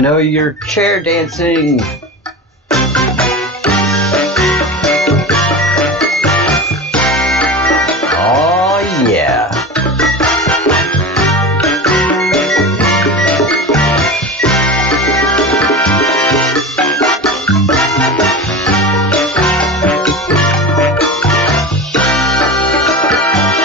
I know you're chair dancing. Oh yeah.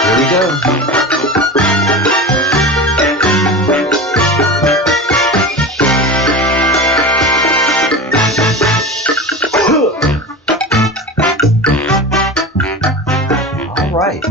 Here we go. Right.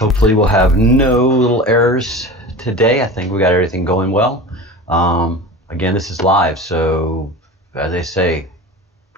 Hopefully we'll have no little errors today. I think we got everything going well. Again, this is live, so as they say,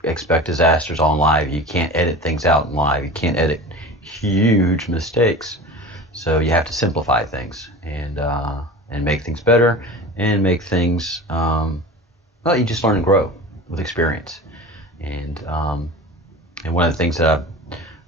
expect disasters on live. You can't edit things out in live. You can't edit huge mistakes. So you have to simplify things and make things better and make things, well, you just learn and grow with experience. And one of the things that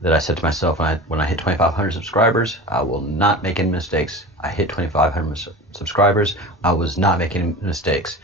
I said to myself when I hit 2,500 subscribers, I will not make any mistakes. I hit 2,500 subscribers, I was not making any mistakes.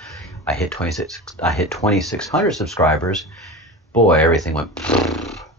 I hit 2,600 subscribers, boy, everything went.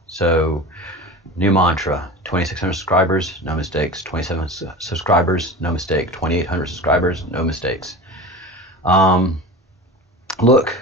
So, new mantra: 2,600 subscribers, no mistakes. 2,700 subscribers, no mistake. 2,800 subscribers, no mistakes. Look.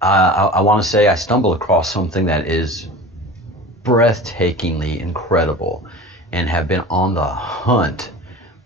I want to say I stumbled across something that is breathtakingly incredible and have been on the hunt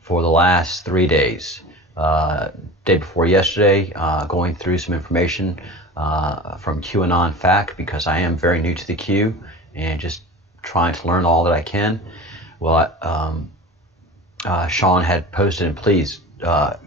for the last 3 days. Day before yesterday, going through some information from QAnon FAQ, because I am very new to the Q and just trying to learn all that I can. Well, Sean had posted, and please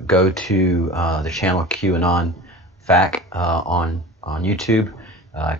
go to the channel QAnon FAQ on YouTube,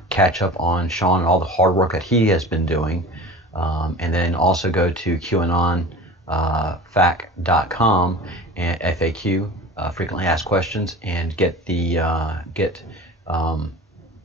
catch up on Sean and all the hard work that he has been doing, and then also go to QAnonFAQ.com and FAQ, frequently asked questions, and get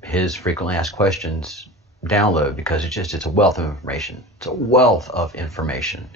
his frequently asked questions download, because it's a wealth of information. It's a wealth of information,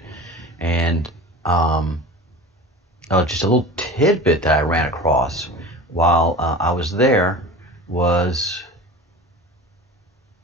and just a little tidbit that I ran across while I was there was,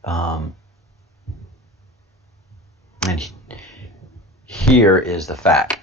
and here is the fact.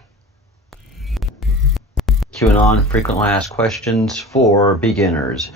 QAnon frequently asked questions for beginners.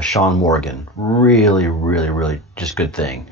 Sean Morgan, really just good thing.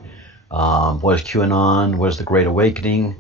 What is QAnon? What is the Great Awakening?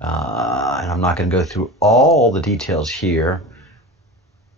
And I'm not going to go through all the details here,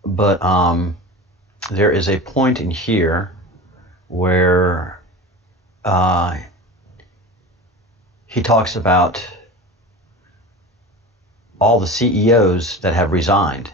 but there is a point in here where he talks about all the CEOs that have resigned,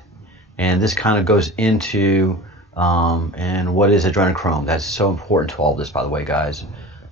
and this kind of goes into and what is adrenochrome. That's so important to all this, by the way, guys.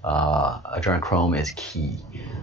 Adrenochrome is key.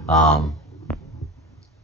And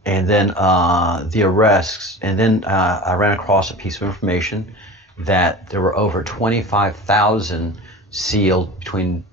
then the arrests, and then I ran across a piece of information that there were over 25,000 sealed between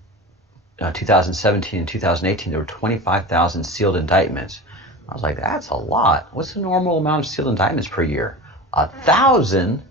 2017 and 2018. There were 25,000 sealed indictments. I was like, that's a lot. What's the normal amount of sealed indictments per year? 1,000?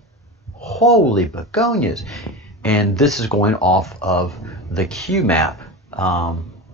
Holy begonias. And this is going off of the Q map,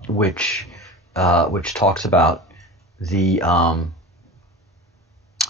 which talks about the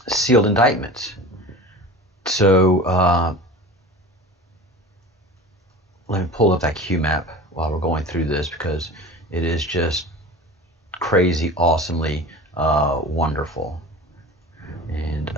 sealed indictments. So let me pull up that Q map while we're going through this, because it is just crazy, awesomely wonderful. And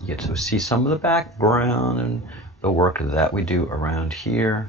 you get to see some of the background and the work that we do around here.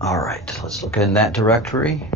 All right, let's look in that directory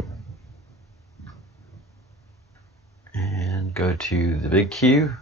and go to the big Q,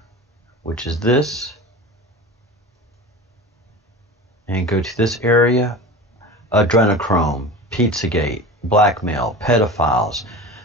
which is this, and go to this area: adrenochrome, Pizzagate, blackmail, pedophiles,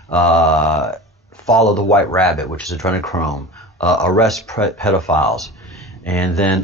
follow the white rabbit, which is adrenochrome, arrest pedophiles, and then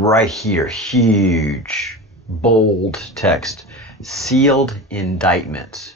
right here, huge bold text: sealed indictments.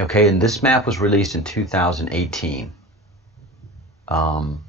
Okay, and this map was released in 2018. And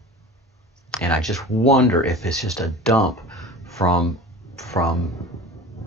I just wonder if it's just a dump from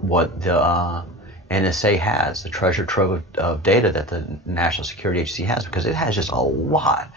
what the NSA has, the treasure trove of data that the National Security Agency has, because it has just a lot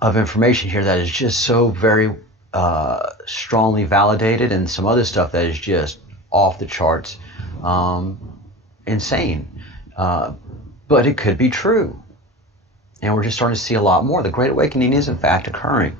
of information here that is just so very strongly validated, and some other stuff that is just off the charts, insane. But it could be true. And we're just starting to see a lot more. The Great Awakening is in fact occurring.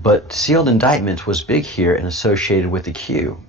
But Sealed Indictments was big here and associated with the Q.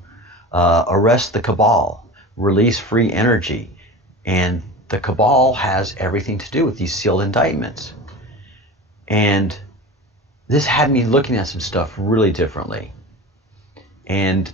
Arrest the cabal, release free energy. And the cabal has everything to do with these sealed indictments. And this had me looking at some stuff really differently. And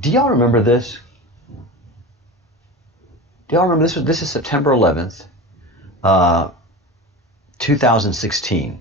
do y'all remember this? Do y'all remember this? This is September 11th, 2016.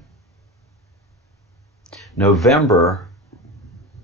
November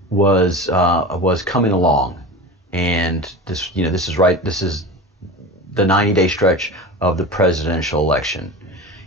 was coming along, and this is the 90-day stretch of the presidential election.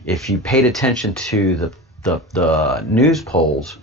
If you paid attention to the news polls,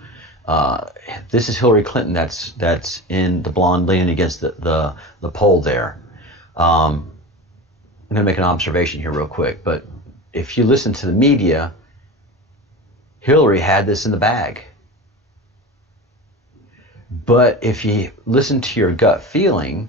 this is Hillary Clinton that's in the blonde leaning against the poll there. I'm going to make an observation here real quick, but if you listen to the media, Hillary had this in the bag. But if you listen to your gut feeling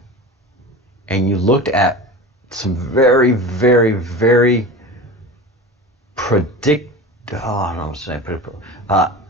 and you looked at some very, very, very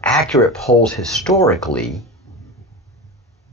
accurate polls historically,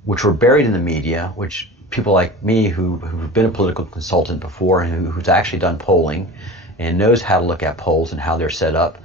which were buried in the media, which people like me who've been a political consultant before and who's actually done polling and knows how to look at polls and how they're set up,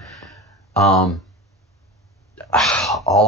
all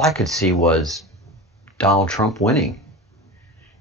I could see was Donald Trump winning.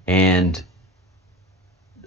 And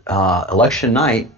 election night,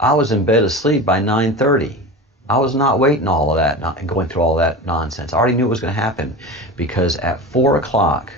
I was in bed asleep by 9:30. I was not waiting all of that and going through all that nonsense. I already knew it was going to happen, because at 2 o'clock,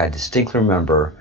I distinctly remember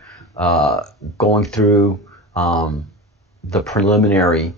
going through the preliminary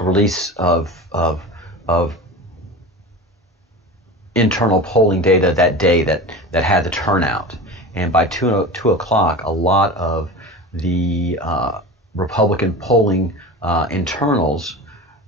release of internal polling data that day that had the turnout. And by 2 o'clock, a lot of the Republican polling internals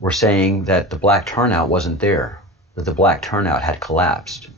were saying that the black turnout wasn't there, that the black turnout had collapsed.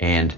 And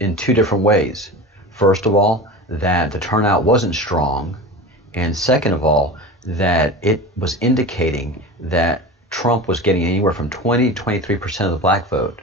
in two different ways. First of all, that the turnout wasn't strong, and second of all, that it was indicating that Trump was getting anywhere from 20 to 23% of the black vote.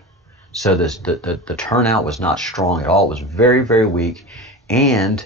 So the turnout was not strong at all. It was very, very weak, and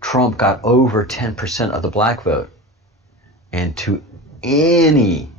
Trump got over 10% of the black vote. And to any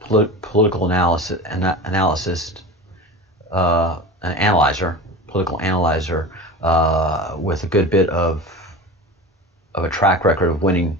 political analyzer, political analyzer with a good bit of a track record of winning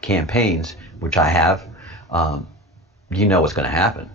campaigns, which I have, you know what's going to happen.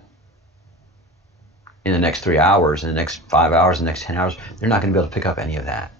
In the next 3 hours, in the next 5 hours, in the next 10 hours, they're not going to be able to pick up any of that.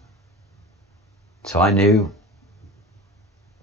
So I knew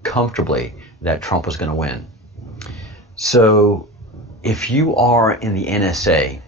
comfortably that Trump was going to win. So if you are in the NSA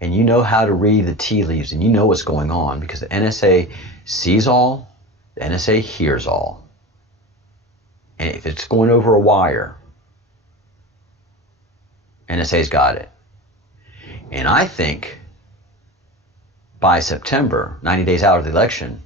and you know how to read the tea leaves and you know what's going on, because the NSA sees all, the NSA hears all. And if it's going over a wire, NSA's got it. And I think by September, 90 days out of the election,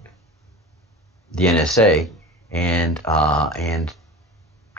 the NSA and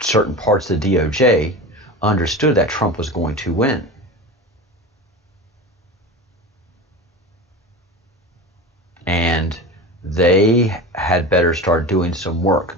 certain parts of the DOJ understood that Trump was going to win. And they had better start doing some work.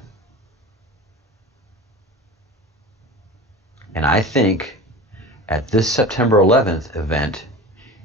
And I think at this September 11th event,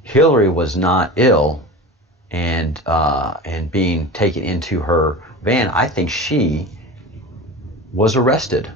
Hillary was not ill and being taken into her van. I think she was arrested.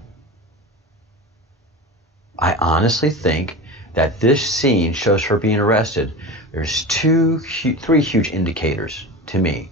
I honestly think that this scene shows her being arrested. There's three huge indicators to me.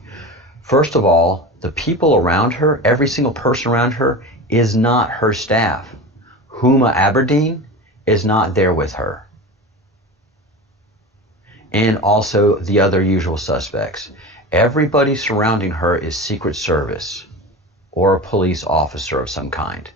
First of all, the people around her, every single person around her, is not her staff. Huma Aberdeen is not there with her. And also the other usual suspects. Everybody surrounding her is Secret Service or a police officer of some kind.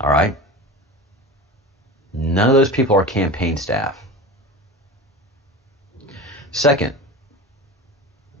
All right? None of those people are campaign staff. Second,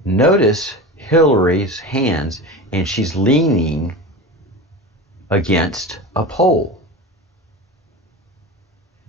notice Hillary's hands, and she's leaning against a pole.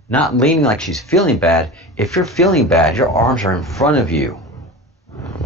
Not leaning like she's feeling bad. If you're feeling bad, your arms are in front of you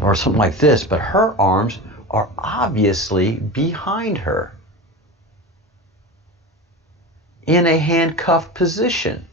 or something like this, but her arms are obviously behind her in a handcuffed position.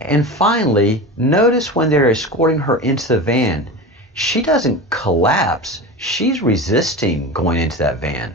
And finally, notice when they're escorting her into the van, she doesn't collapse. She's resisting going into that van.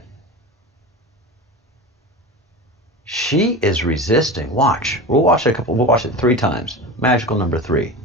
She is resisting. Watch. We'll watch it 3 times. Magical number 3.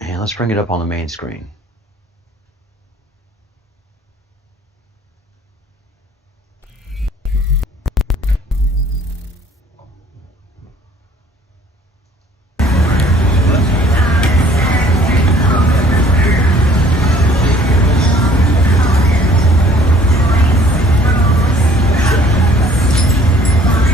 And let's bring it up on the main screen.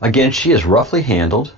Again, she is roughly handled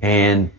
and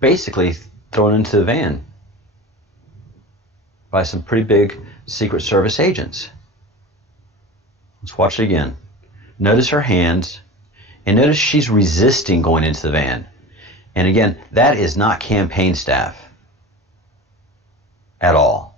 basically thrown into the van by some pretty big Secret Service agents. Let's watch it again. Notice her hands, and notice she's resisting going into the van. And again, that is not campaign staff at all.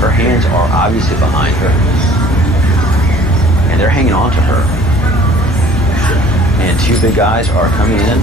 Her hands are obviously behind her, and they're hanging on to her. And 2 big guys are coming in,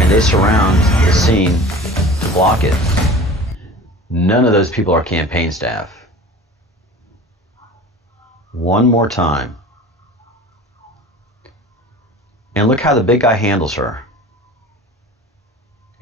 and they surround the scene to block it. None of those people are campaign staff. One more time. And look how the big guy handles her.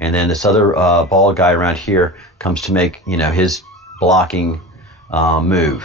And then this other bald guy around here comes to make, his blocking move.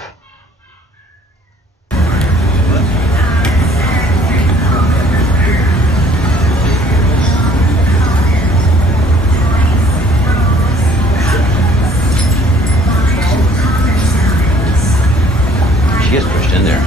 She gets pushed in there.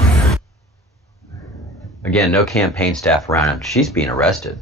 Again, no campaign staff around him. She's being arrested.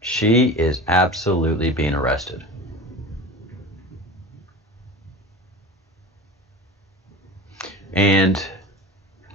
She is absolutely being arrested. And,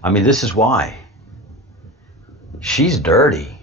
this is why. She's dirty.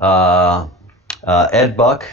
Ed Buck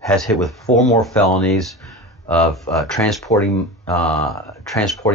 has hit with 4 more felonies of transporting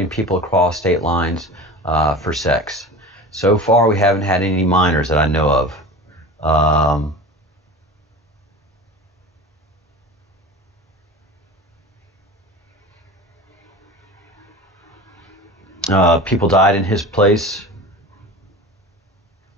people across state lines for sex. So far, we haven't had any minors that I know of. People died in his place.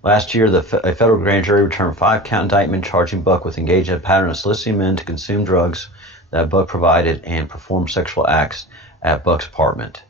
Last year, a federal grand jury returned a 5-count indictment charging Buck with engaging in a pattern of soliciting men to consume drugs that Buck provided and perform sexual acts at Buck's apartment.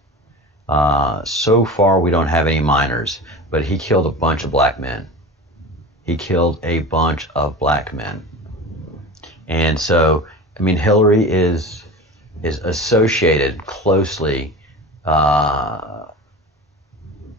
So far, we don't have any minors, but he killed a bunch of black men. He killed a bunch of black men. And so, Hillary is associated closely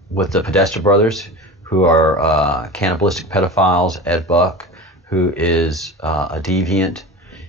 with the Podesta brothers, who are cannibalistic pedophiles, Ed Buck, who is a deviant,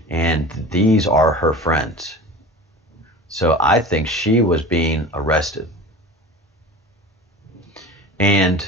and these are her friends. So I think she was being arrested. And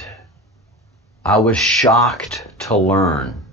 I was shocked to learn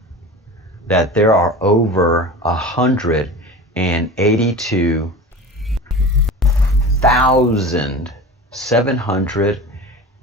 that there are over 182,783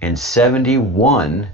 and 71,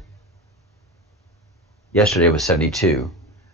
yesterday was 72,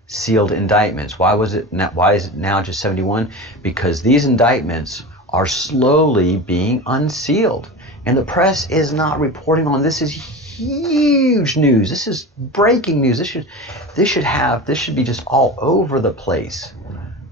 sealed indictments. Why is it now just 71? Because these indictments are slowly being unsealed, and the press is not reporting on this. Is huge news. This is breaking news. This should be just all over the place.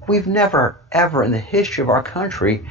We've never ever in the history of our country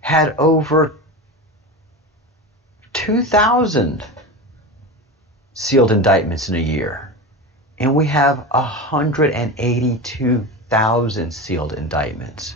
had over 2,000 sealed indictments in a year, and we have 182,000 sealed indictments.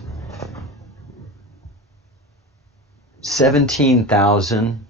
17,000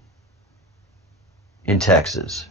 in Texas,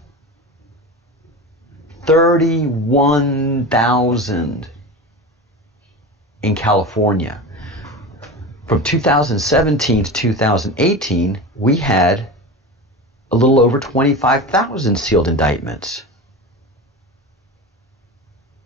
31,000 in California. From 2017 to 2018, we had a little over 25,000 sealed indictments.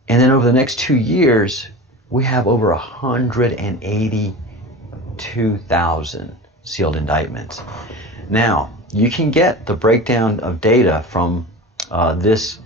And then over the next 2 years, we have over 182,000 sealed indictments. Now, you can get the breakdown of data from this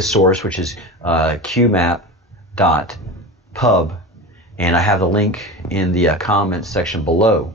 source, which is qmap.pub, and I have the link in the comments section below.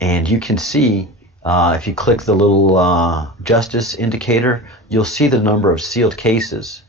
And you can see, if you click the little justice indicator, you'll see the number of sealed cases.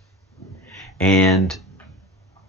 And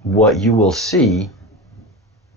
what you will see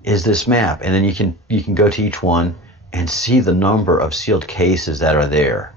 is this map, and then you can go to each one and see the number of sealed cases that are there.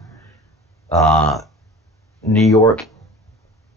New York,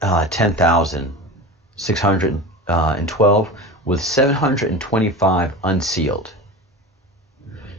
10,612 with 725 unsealed.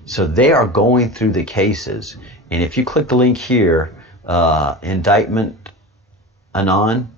So they are going through the cases, and if you click the link here, Indictment Anon,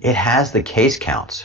it has the case counts.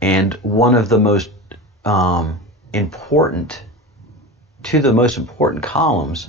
And one of the most important columns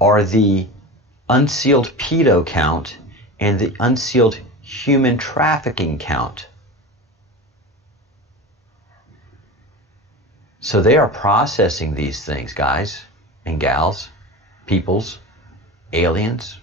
are the unsealed pedo count and the unsealed human trafficking count. So they are processing these things, guys and gals, peoples, aliens,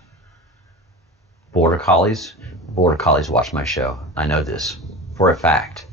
border collies. Border collies watch my show. I know this for a fact.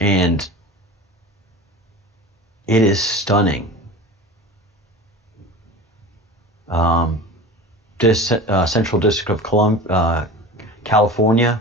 And it is stunning. Central District of California,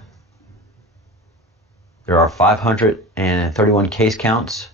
there are 531 case counts,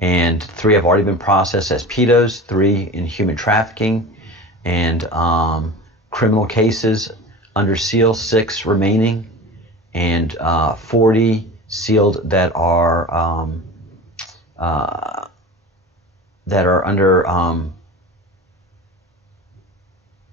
and 3 have already been processed as pedos, 3 in human trafficking, and criminal cases under seal, 6 remaining, and 40 sealed that are under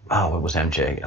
what was MJ?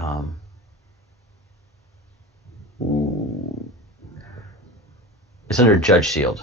It's under judge sealed,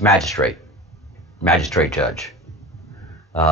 magistrate judge.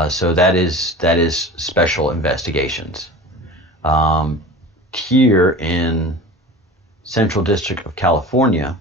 So that is special investigations. Here in Central District of California,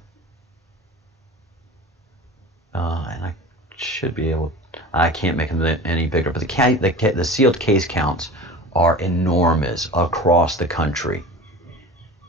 and I should be able, I can't make them any bigger, but the sealed case counts are enormous across the country.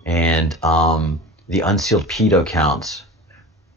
And the unsealed pedo counts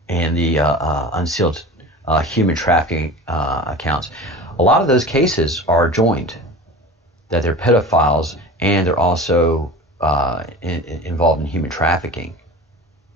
and the unsealed human trafficking accounts, a lot of those cases are joined, that they're pedophiles and they're also involved in human trafficking.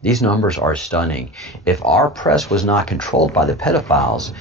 These numbers are stunning. If our press was not controlled by the pedophiles,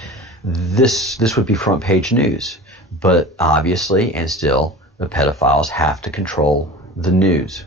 this would be front page news. But obviously, and still, the pedophiles have to control the news.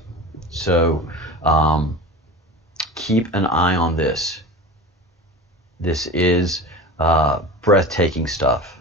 So keep an eye on this. This is breathtaking stuff,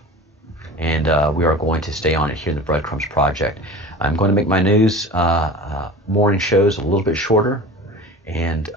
and we are going to stay on it here in the Breadcrumbs Project. I'm going to make my news morning shows a little bit shorter, and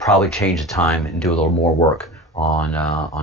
probably change the time and do a little more work on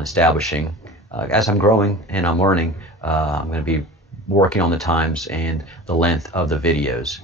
establishing. As I'm growing and I'm learning, I'm going to be working on the times and the length of the videos.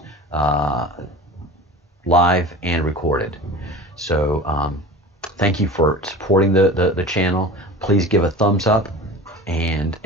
live and recorded. So thank you for supporting the channel. Please give a thumbs up and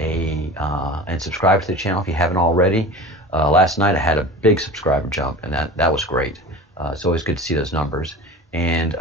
subscribe to the channel if you haven't already. Last night I had a big subscriber jump, and that was great. It's always good to see those numbers. And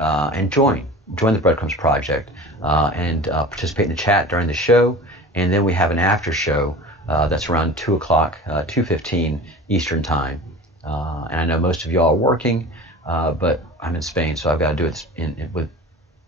join the Breadcrumbs project and participate in the chat during the show. And then we have an after show that's around 2 o'clock, 2:15 Eastern time. And I know most of y'all are working, but I'm in Spain, so I've got to do it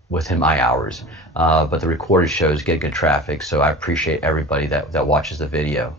within my hours. But the recorded shows get good traffic, so I appreciate everybody that watches the video.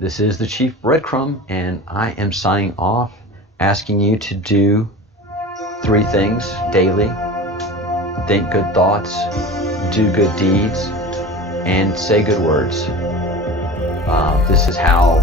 This is the Chief Breadcrumb, and I am signing off, asking you to do 3 things daily: think good thoughts, do good deeds, and say good words. This is how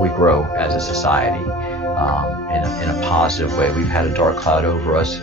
we grow as a society in a positive way. We've had a dark cloud over us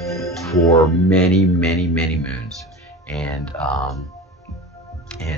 for many, many, many moons, and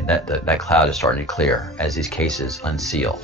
that cloud is starting to clear as these cases unseal.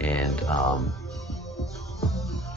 And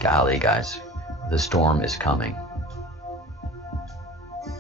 golly, guys, the storm is coming.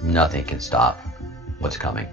Nothing can stop what's coming.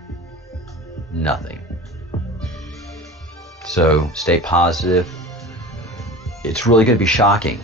Nothing. So stay positive. It's really going to be shocking.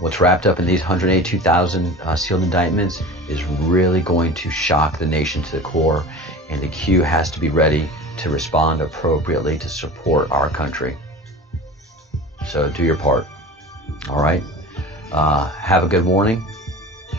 What's wrapped up in these 182,000 sealed indictments is really going to shock the nation to the core, and the Q has to be ready to respond appropriately to support our country. So do your part. All right. Have a good morning,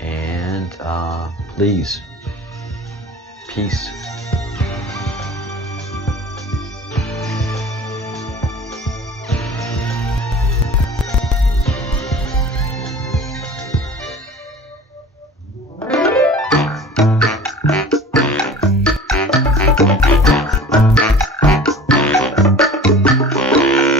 and please, peace.